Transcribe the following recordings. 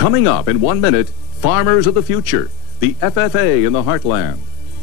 Coming up in 1 minute, Farmers of the Future, the FFA in the Heartland.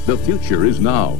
The future is now.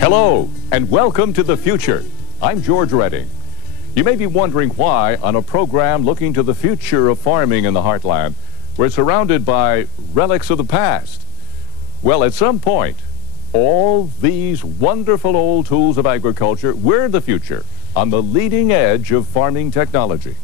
Hello, and welcome to the future. I'm George Redding. You may be wondering why, on a program looking to the future of farming in the Heartland, we're surrounded by relics of the past. Well, at some point, all these wonderful old tools of agriculture were the future, on the leading edge of farming technology.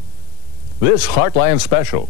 This Heartland Special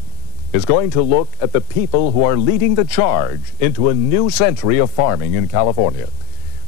is going to look at the people who are leading the charge into a new century of farming in California.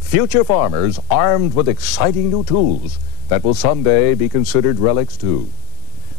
Future farmers armed with exciting new tools that will someday be considered relics too.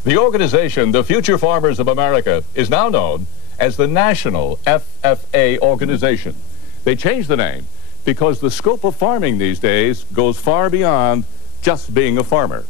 The organization, the Future Farmers of America, is now known as the National FFA organization. They changed the name because the scope of farming these days goes far beyond just being a farmer.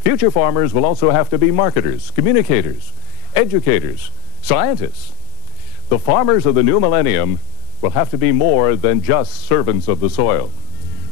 Future farmers will also have to be marketers, communicators, educators, scientists. The farmers of the new millennium will have to be more than just servants of the soil.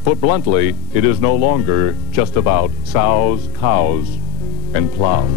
Put bluntly, it is no longer just about sows, cows, and plows.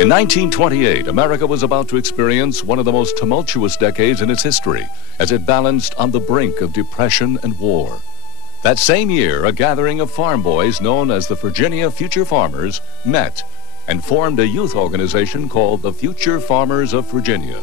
In 1928, America was about to experience one of the most tumultuous decades in its history as it balanced on the brink of depression and war. That same year, a gathering of farm boys known as the Virginia Future Farmers met and formed a youth organization called the Future Farmers of Virginia.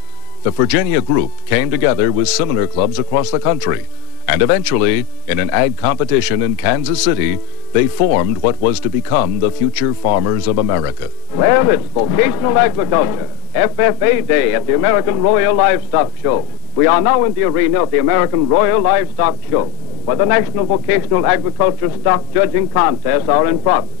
The Virginia group came together with similar clubs across the country, and eventually, in an ag competition in Kansas City, they formed what was to become the Future Farmers of America. Well, it's Vocational Agriculture, FFA Day at the American Royal Livestock Show. We are now in the arena of the American Royal Livestock Show, where the National Vocational Agriculture Stock Judging Contests are in progress.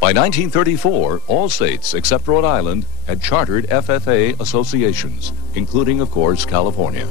By 1934, all states except Rhode Island had chartered FFA associations, including, of course, California.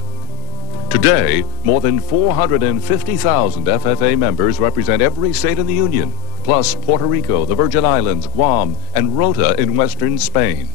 Today, more than 450,000 FFA members represent every state in the Union, plus Puerto Rico, the Virgin Islands, Guam, and Rota in western Spain.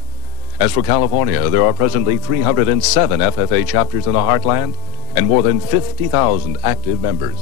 As for California, there are presently 307 FFA chapters in the Heartland and more than 50,000 active members.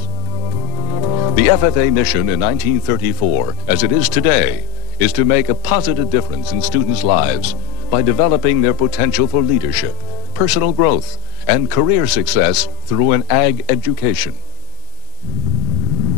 The FFA mission in 1934, as it is today, is to make a positive difference in students' lives by developing their potential for leadership, personal growth, and career success through an ag education.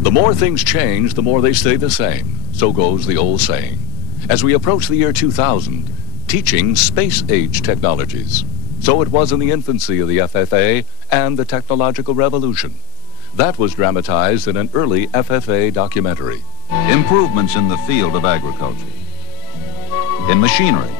The more things change, the more they stay the same. So goes the old saying. As we approach the year 2000, teaching space-age technologies. So it was in the infancy of the FFA and the technological revolution. That was dramatized in an early FFA documentary. Improvements in the field of agriculture, in machinery,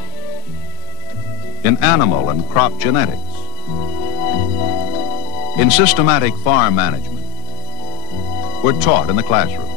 in animal and crop genetics, in systematic farm management, were taught in the classroom.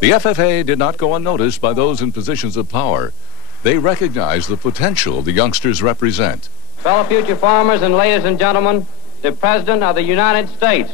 The FFA did not go unnoticed by those in positions of power. They recognized the potential the youngsters represent. Fellow future farmers and ladies and gentlemen, the President of the United States.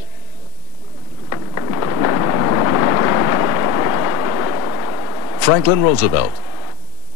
Franklin Roosevelt,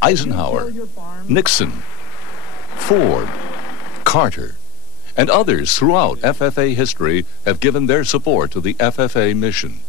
Eisenhower, Nixon, Ford, Carter, and others throughout FFA history have given their support to the FFA mission.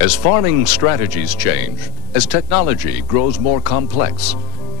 As farming strategies change, as technology grows more complex,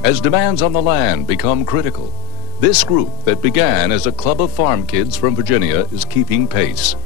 as demands on the land become critical, this group that began as a club of farm kids from Virginia is keeping pace.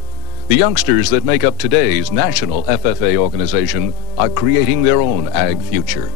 The youngsters that make up today's national FFA organization are creating their own ag future,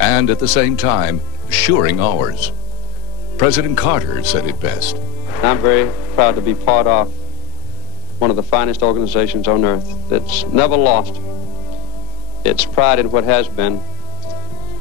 and at the same time, assuring ours. President Carter said it best. I'm very proud to be part of one of the finest organizations on earth that's never lost its pride in what has been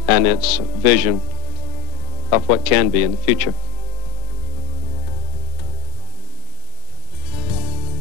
and its vision of what can be in the future.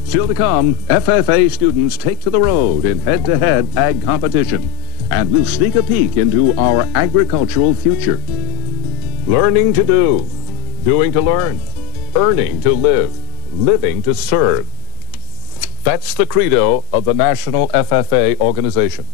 Still to come, FFA students take to the road in head-to-head ag competition, and we'll sneak a peek into our agricultural future. Learning to do, doing to learn, earning to live, living to serve. That's the credo of the National FFA organization.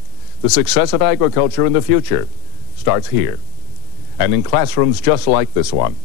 The success of agriculture in the future starts here, and in classrooms just like this one.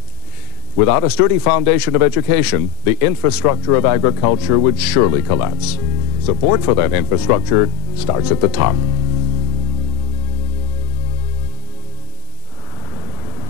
Without a sturdy foundation of education, the infrastructure of agriculture would surely collapse. Support for that infrastructure starts at the top.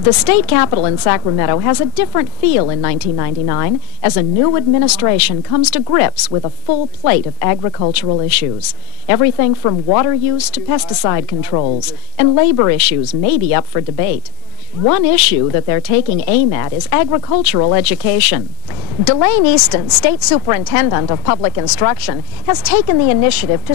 The state capitol in Sacramento has a different feel in 1999 as a new administration comes to grips with a full plate of agricultural issues. Everything from water use to pesticide controls, and labor issues may be up for debate. One issue that they're taking aim at is agricultural education. Delane Easton, State Superintendent of Public Instruction, has taken the initiative to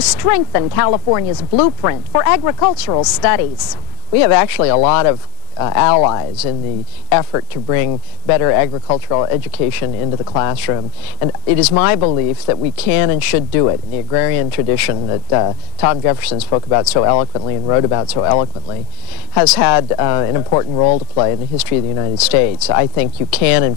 strengthen California's blueprint for agricultural studies. We have actually a lot of allies in the effort to bring better agricultural education into the classroom. And it is my belief that we can and should do it. In the agrarian tradition that Tom Jefferson spoke about so eloquently and wrote about so eloquently has had an important role to play in the history of the United States. I think you can, in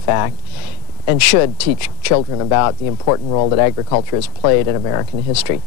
fact, and should teach children about the important role that agriculture has played in American history.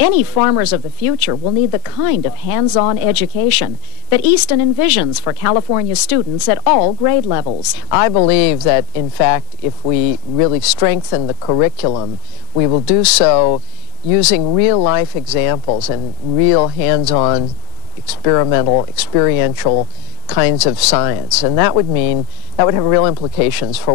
Any farmers of the future will need the kind of hands-on education that Easton envisions for California students at all grade levels. I believe that, in fact, if we really strengthen the curriculum, we will do so using real-life examples and real hands-on, experiential kinds of science. And that would mean, that would have real implications for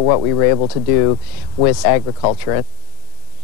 what we were able to do with agriculture.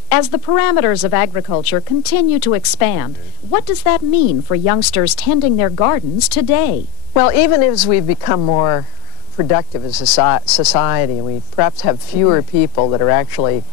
As the parameters of agriculture continue to expand, what does that mean for youngsters tending their gardens today? Well, even as we've become more productive as a society, and we perhaps have fewer people that are actually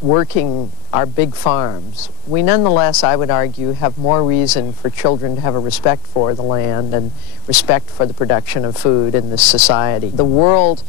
working our big farms, we nonetheless, I would argue, have more reason for children to have a respect for the land and respect for the production of food in this society. The world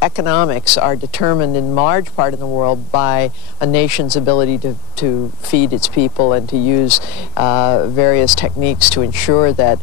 economics are determined in large part in the world by a nation's ability to feed its people and to use various techniques to ensure that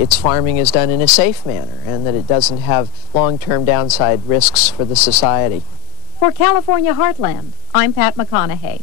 its farming is done in a safe manner and that it doesn't have long-term downside risks for the society. For California Heartland, I'm Pat McConaughey.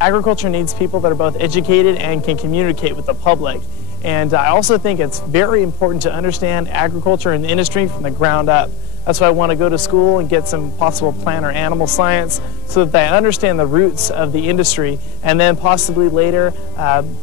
Agriculture needs people that are both educated and can communicate with the public. And I also think it's very important to understand agriculture and the industry from the ground up. That's why I want to go to school and get some possible plant or animal science so that they understand the roots of the industry and then possibly later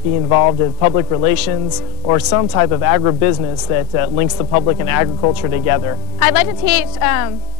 be involved in public relations or some type of agribusiness that links the public and agriculture together. I'd like to teach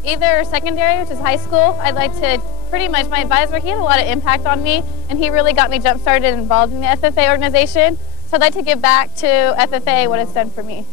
either secondary, which is high school. I'd like to pretty much, my advisor, he had a lot of impact on me and he really got me jump-started and involved in the FFA organization. So I'd like to give back to FFA what it's done for me.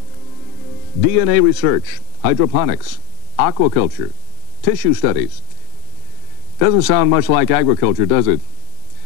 DNA research, hydroponics, aquaculture, tissue studies. Doesn't sound much like agriculture, does it?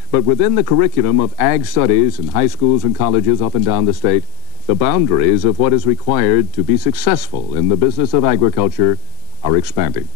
But within the curriculum of ag studies in high schools and colleges up and down the state, the boundaries of what is required to be successful in the business of agriculture are expanding.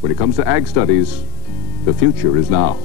When it comes to ag studies, the future is now.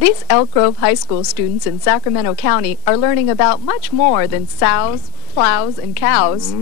These Elk Grove High School students in Sacramento County are learning about much more than sows, plows, and cows.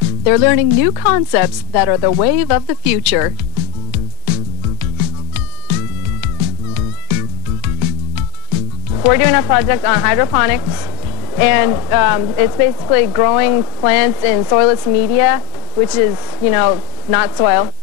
They're learning new concepts that are the wave of the future. We're doing a project on hydroponics, and it's basically growing plants in soilless media, which is, not soil.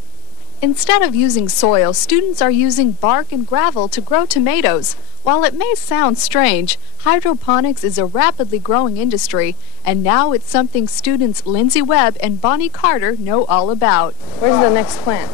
Instead of using soil, students are using bark and gravel to grow tomatoes. While it may sound strange, hydroponics is a rapidly growing industry, and now it's something students Lindsay Webb and Bonnie Carter know all about. Where's the next plant?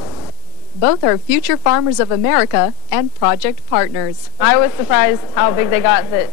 Both are Future Farmers of America and project partners. I was surprised how big they got that,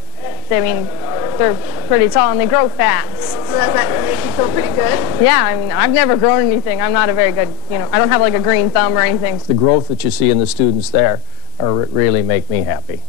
they're pretty tall and they grow fast. So does that make you feel pretty good? Yeah, I've never grown anything. I'm not a very good, I don't have like a green thumb or anything. The growth that you see in the students there really make me happy.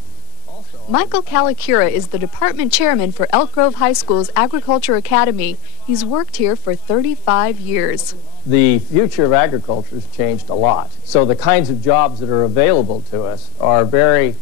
Michael Calicura is the department chairman for Elk Grove High School's Agriculture Academy. He's worked here for 35 years. The future of agriculture has changed a lot. So the kinds of jobs that are available to us are very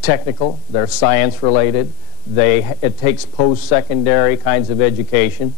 technical. They're science related. It takes post-secondary kinds of education.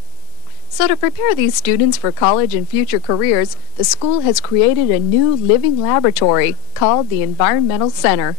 So to prepare these students for college and future careers, the school has created a new living laboratory called the Environmental Center.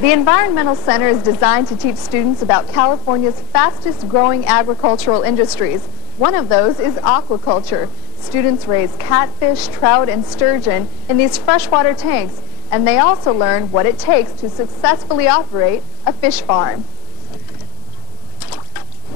The Environmental Center is designed to teach students about California's fastest growing agricultural industries. One of those is aquaculture. Students raise catfish, trout, and sturgeon in these freshwater tanks, and they also learn what it takes to successfully operate a fish farm.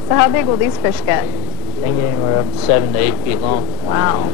So how big will these fish get? They get anywhere up to 7 to 8 feet long. Wow.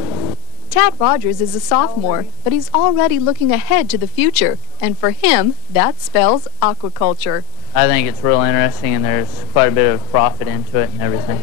Tad Rogers is a sophomore, but he's already looking ahead to the future, and for him, that spells aquaculture. I think it's real interesting, and there's quite a bit of profit into it and everything.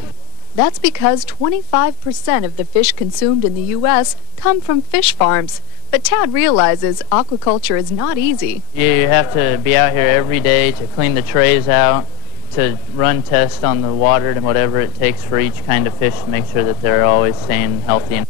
That's because 25% of the fish consumed in the U.S. come from fish farms. But Tad realizes aquaculture is not easy. You have to be out here every day to clean the trays out, to run tests on the water and whatever it takes for each kind of fish to make sure that they're always staying healthy.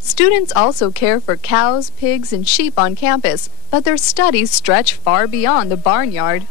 Students also care for cows, pigs, and sheep on campus, but their studies stretch far beyond the barnyard.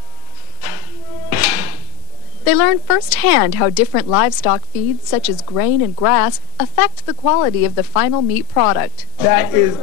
They learn firsthand how different livestock feeds, such as grain and grass, affect the quality of the final meat product. That is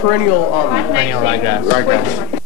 perennial ryegrass.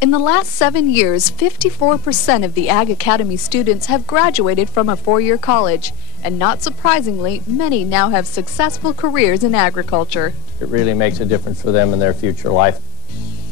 In the last 7 years, 54% of the Ag Academy students have graduated from a four-year college, and not surprisingly, many now have successful careers in agriculture. It really makes a difference for them in their future life.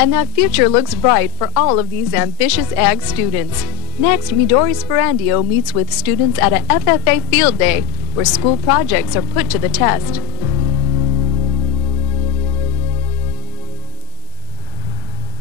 And that future looks bright for all of these ambitious Ag students. Next, Midori Sperandio meets with students at a FFA field day, where school projects are put to the test.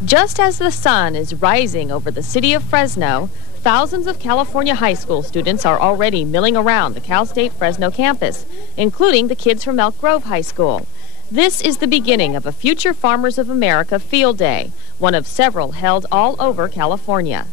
Just as the sun is rising over the city of Fresno, thousands of California high school students are already milling around the Cal State Fresno campus, including the kids from Elk Grove High School. This is the beginning of a Future Farmers of America Field Day, one of several held all over California.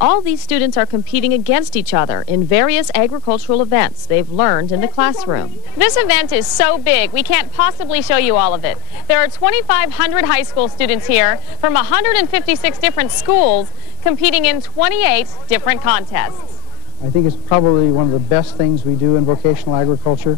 All these students are competing against each other in various agricultural events they've learned in the classroom. This event is so big, we can't possibly show you all of it. There are 2,500 high school students here from 156 different schools competing in 28 different contests. I think it's probably one of the best things we do in vocational agriculture.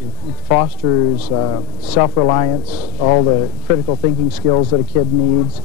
It fosters self-reliance, all the critical thinking skills that a kid needs.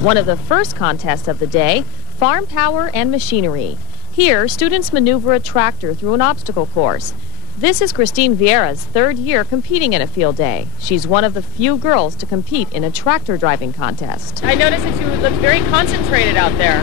One of the first contests of the day, Farm Power and Machinery. Here, students maneuver a tractor through an obstacle course. This is Christine Vieira's third year competing in a field day. She's one of the few girls to compete in a tractor driving contest. I noticed that you looked very concentrated out there.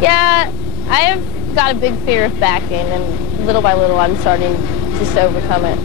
Yeah, I have got a big fear of backing, and little by little I'm starting just to overcome it.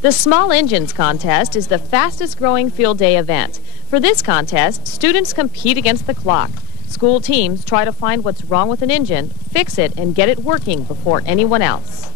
The Small Engines Contest is the fastest growing field day event. For this contest, students compete against the clock. School teams try to find what's wrong with an engine, fix it, and get it working before anyone else.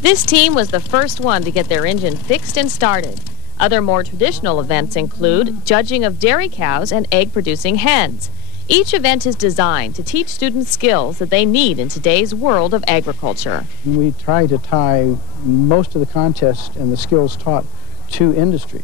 This team was the first one to get their engine fixed and started. Other more traditional events include judging of dairy cows and egg-producing hens. Each event is designed to teach students skills that they need in today's world of agriculture. We try to tie most of the contests and the skills taught to industry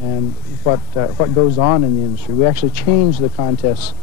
and what goes on in the industry. We actually change the contests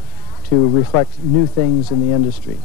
to reflect new things in the industry.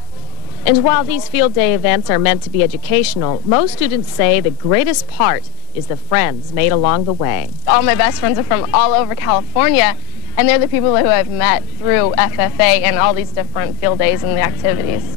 And while these field day events are meant to be educational, most students say the greatest part is the friends made along the way. All my best friends are from all over California, and they're the people who I've met through FFA and all these different field days and the activities.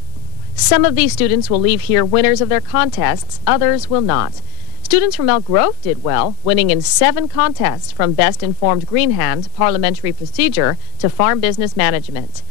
Some of these students will leave here winners of their contests, others will not. Students from Elk Grove did well, winning in 7 contests from Best Informed Greenhand, Parliamentary Procedure, to Farm Business Management.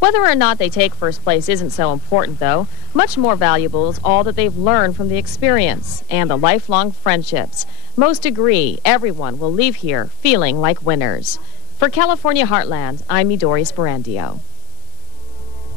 Whether or not they take first place isn't so important, though. Much more valuable is all that they've learned from the experience and the lifelong friendships. Most agree everyone will leave here feeling like winners. For California Heartland, I'm Midori Sperandio.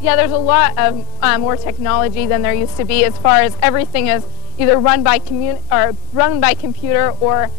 Yeah, there's a lot of more technology than there used to be as far as everything is either run by computer or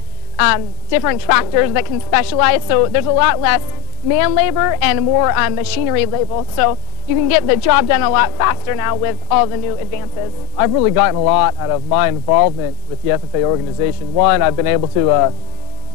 different tractors that can specialize. So there's a lot less man labor and more machinery labor. So you can get the job done a lot faster now with all the new advances. I've really gotten a lot out of my involvement with the FFA organization. One, I've been able to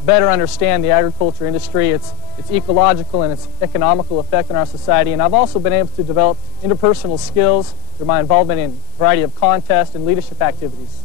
better understand the agriculture industry, its ecological and its economical effect on our society. And I've also been able to develop interpersonal skills through my involvement in a variety of contests and leadership activities.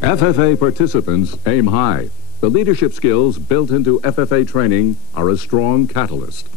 FFA participants aim high. The leadership skills built into FFA training are a strong catalyst.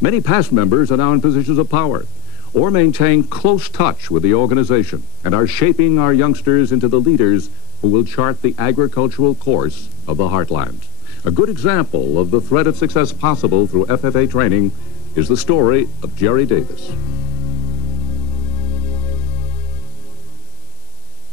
Many past members are now in positions of power or maintain close touch with the organization and are shaping our youngsters into the leaders who will chart the agricultural course of the Heartland. A good example of the thread of success possible through FFA training is the story of Jerry Davis.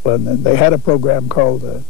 And they had a program called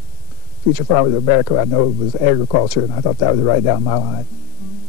Future Farmers of America. I know it was agriculture, and I thought that was right down my line.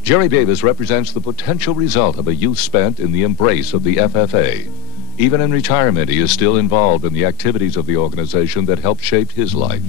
Jerry Davis represents the potential result of a youth spent in the embrace of the FFA. Even in retirement, he is still involved in the activities of the organization that helped shape his life.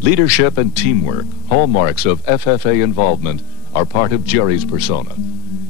Leadership and teamwork, hallmarks of FFA involvement, are part of Jerry's persona.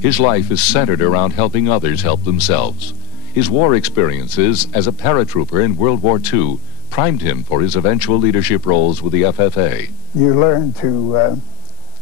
His life is centered around helping others help themselves. His war experiences as a paratrooper in World War II primed him for his eventual leadership roles with the FFA. You learn to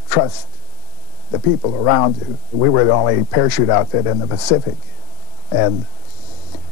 trust the people around you. We were the only parachute outfit in the Pacific, and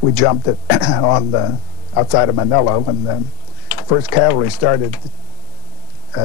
we jumped it on the outside of Manila when the 1st Cavalry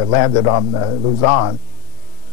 landed on Luzon.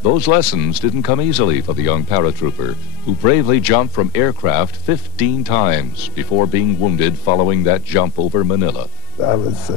Those lessons didn't come easily for the young paratrooper, who bravely jumped from aircraft 15 times before being wounded following that jump over Manila. I was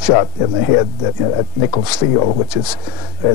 shot in the head at Nichols Field, which is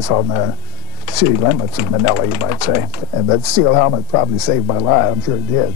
on the city limits of Manila, you might say. And that steel helmet probably saved my life. I'm sure it did.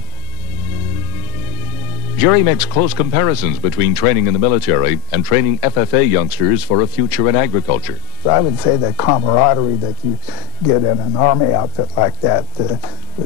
Jerry makes close comparisons between training in the military and training FFA youngsters for a future in agriculture. So I would say that camaraderie that you get in an Army outfit like that,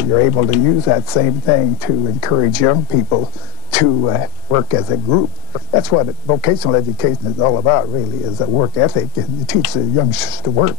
you're able to use that same thing to encourage young people to work as a group. That's what vocational education is all about, really, is a work ethic, and you teach the youngsters to work.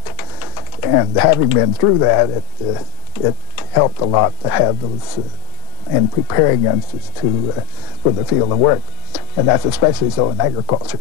And having been through that, it helped a lot to have those and preparing youngsters for the field of work. And that's especially so in agriculture.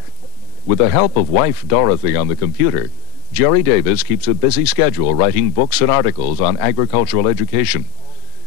With the help of wife Dorothy on the computer, Jerry Davis keeps a busy schedule writing books and articles on agricultural education.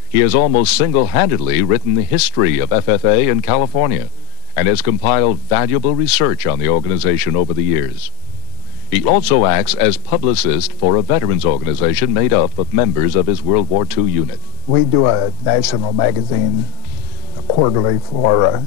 He has almost single-handedly written the history of FFA in California and has compiled valuable research on the organization over the years. He also acts as publicist for a veterans organization made up of members of his World War II unit. We do a national magazine quarterly for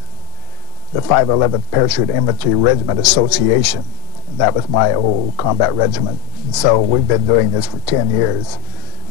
the 511th Parachute Infantry Regiment Association. And that was my old combat regiment. And so we've been doing this for 10 years.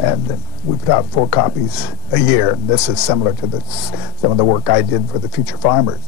And we put out 4 copies a year. And this is similar to some of the work I did for the Future Farmers.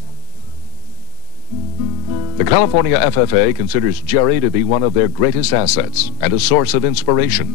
The California FFA considers Jerry to be one of their greatest assets and a source of inspiration.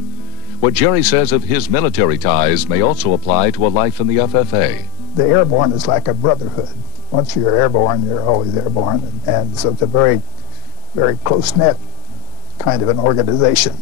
What Jerry says of his military ties may also apply to a life in the FFA. The airborne is like a brotherhood. Once you're airborne, you're always airborne. And so it's a very, very close-knit kind of an organization.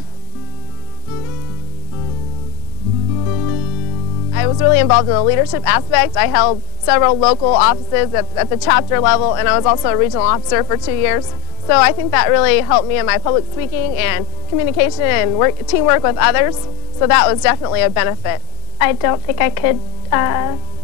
I was really involved in the leadership aspect. I held several local offices at the chapter level, and I was also a regional officer for 2 years. So I think that really helped me in my public speaking and communication and teamwork with others. So that was definitely a benefit. I don't think I could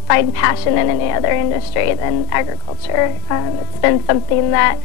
find passion in any other industry than agriculture. It's been something that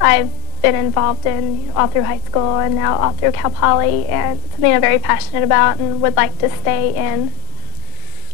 I've been involved in all through high school and now all through Cal Poly, and it's something I'm very passionate about and would like to stay in.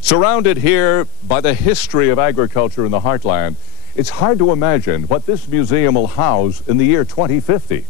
Surrounded here by the history of agriculture in the Heartland, it's hard to imagine what this museum will house in the year 2050.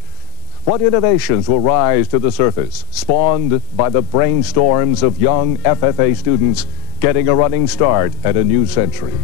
What innovations will rise to the surface, spawned by the brainstorms of young FFA students getting a running start at a new century.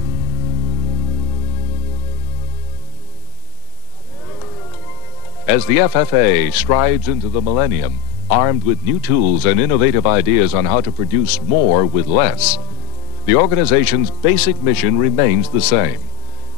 As the FFA strides into the millennium, armed with new tools and innovative ideas on how to produce more with less, the organization's basic mission remains the same.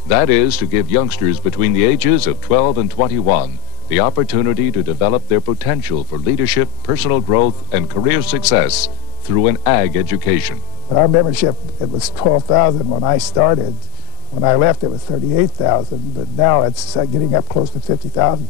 That is to give youngsters between the ages of 12 and 21 the opportunity to develop their potential for leadership, personal growth, and career success through an ag education. Our membership, it was 12,000 when I started. When I left, it was 38,000, but now it's getting up close to 50,000.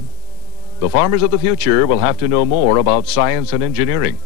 The farmers of the future will have to know more about science and engineering.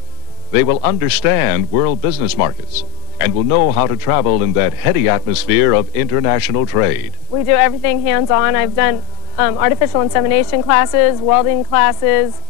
They will understand world business markets and will know how to travel in that heady atmosphere of international trade. We do everything hands-on. I've done artificial insemination classes, welding classes.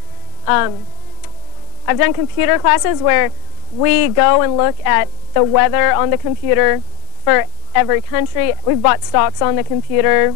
I've done computer classes where we go and look at the weather on the computer for every country. We've bought stocks on the computer,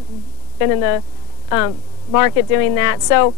been in the market doing that. So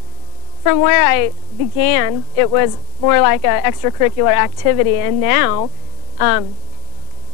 from where I began, it was more like an extracurricular activity, and now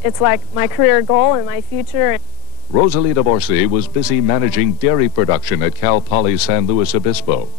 it's like my career goal and my future. Rosalita Borsi was busy managing dairy production at Cal Poly San Luis Obispo.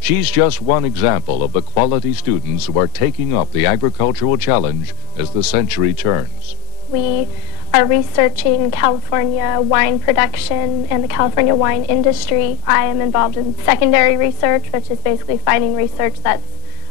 She's just one example of the quality students who are taking up the agricultural challenge as the century turns. We are researching California wine production and the California wine industry. I am involved in secondary research, which is basically finding research that's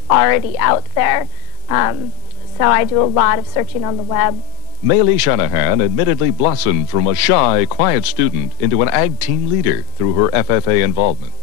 already out there. So I do a lot of searching on the web. Maylee Shanahan admittedly blossomed from a shy, quiet student into an ag team leader through her FFA involvement.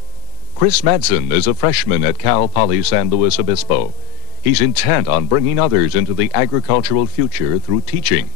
Chris Madsen is a freshman at Cal Poly San Luis Obispo. He's intent on bringing others into the agricultural future through teaching.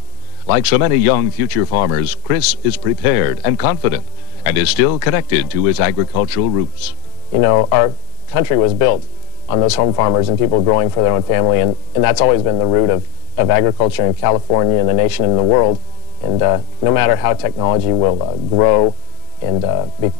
Like so many young future farmers, Chris is prepared and confident and is still connected to his agricultural roots. You know, our country was built on those home farmers and people growing for their own family, and that's always been the root of agriculture in California and the nation and the world. And no matter how technology will grow and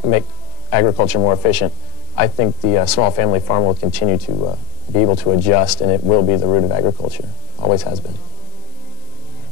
make agriculture more efficient, I think the small family farm will continue to be able to adjust, and it will be the root of agriculture. Always has been.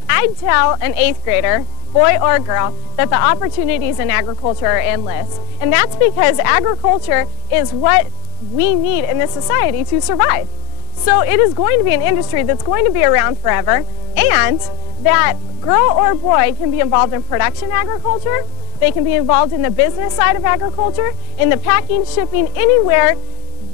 I'd tell an 8th grader, boy or girl, that the opportunities in agriculture are endless. And that's because agriculture is what we need in this society to survive. So it is going to be an industry that's going to be around forever, and that girl or boy can be involved in production agriculture, they can be involved in the business side of agriculture, in the packing, shipping, anywhere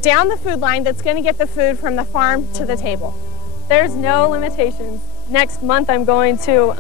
down the food line that's going to get the food from the farm to the table. There's no limitations. Next month I'm going to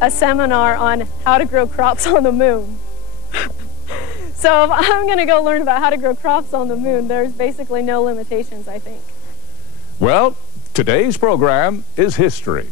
a seminar on how to grow crops on the moon. So if I'm going to go learn about how to grow crops on the moon, there's basically no limitations, I think. Well, today's program is history.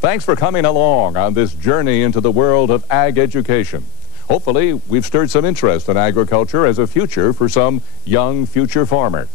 Thanks for coming along on this journey into the world of ag education. Hopefully, we've stirred some interest in agriculture as a future for some young future farmer.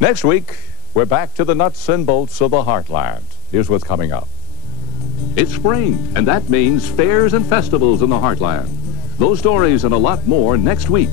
Next week, we're back to the nuts and bolts of the Heartland. Here's what's coming up. It's spring, and that means fairs and festivals in the Heartland. Those stories and a lot more next week.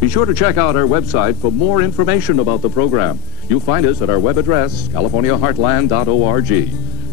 Be sure to check out our website for more information about the program. You'll find us at our web address, californiaheartland.org.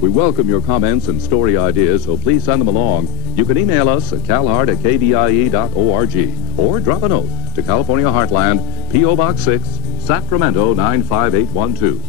We welcome your comments and story ideas, so please send them along. You can email us at calheart@kbie.org or drop a note to California Heartland, P.O. Box 6, Sacramento 95812.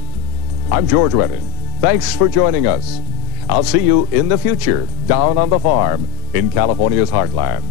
I'm George Redding. Thanks for joining us. I'll see you in the future down on the farm in California's Heartland.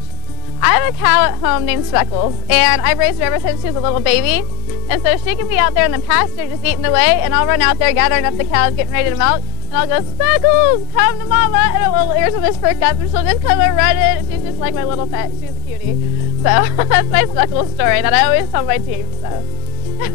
I have a cow at home named Speckles, and I've raised her ever since she was a little baby. And so she can be out there in the pasture just eating away, and I'll run out there gathering up the cows, getting ready to milk, and I'll go, Speckles, come to Mama, and her little ears will just perk up, and she'll just come and run it, and she's just like my little pet. She's a cutie. So that's my Speckles story that I always tell my team. So.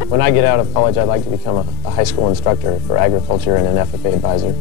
When I get out of college, I'd like to become a high school instructor for agriculture and an FFA advisor.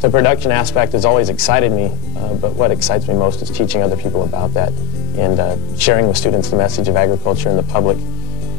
The production aspect has always excited me, but what excites me most is teaching other people about that and sharing with students the message of agriculture and the public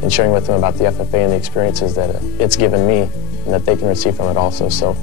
and sharing with them about the FFA and the experiences that it's given me and that they can receive from it also. So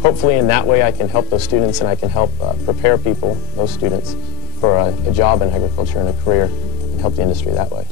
hopefully in that way I can help those students and I can help prepare people, those students, for a job in agriculture and a career and help the industry that way.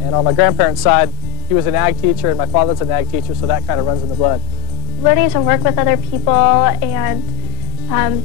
And on my grandparents' side, he was an ag teacher and my father's an ag teacher, so that kind of runs in the blood. Learning to work with other people and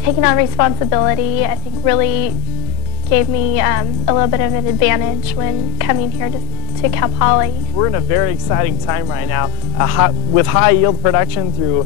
taking on responsibility, I think really gave me a little bit of an advantage when coming here to Cal Poly. We're in a very exciting time right now with high yield production through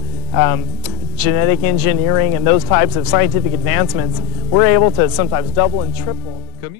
genetic engineering and those types of scientific advancements. We're able to sometimes double and triple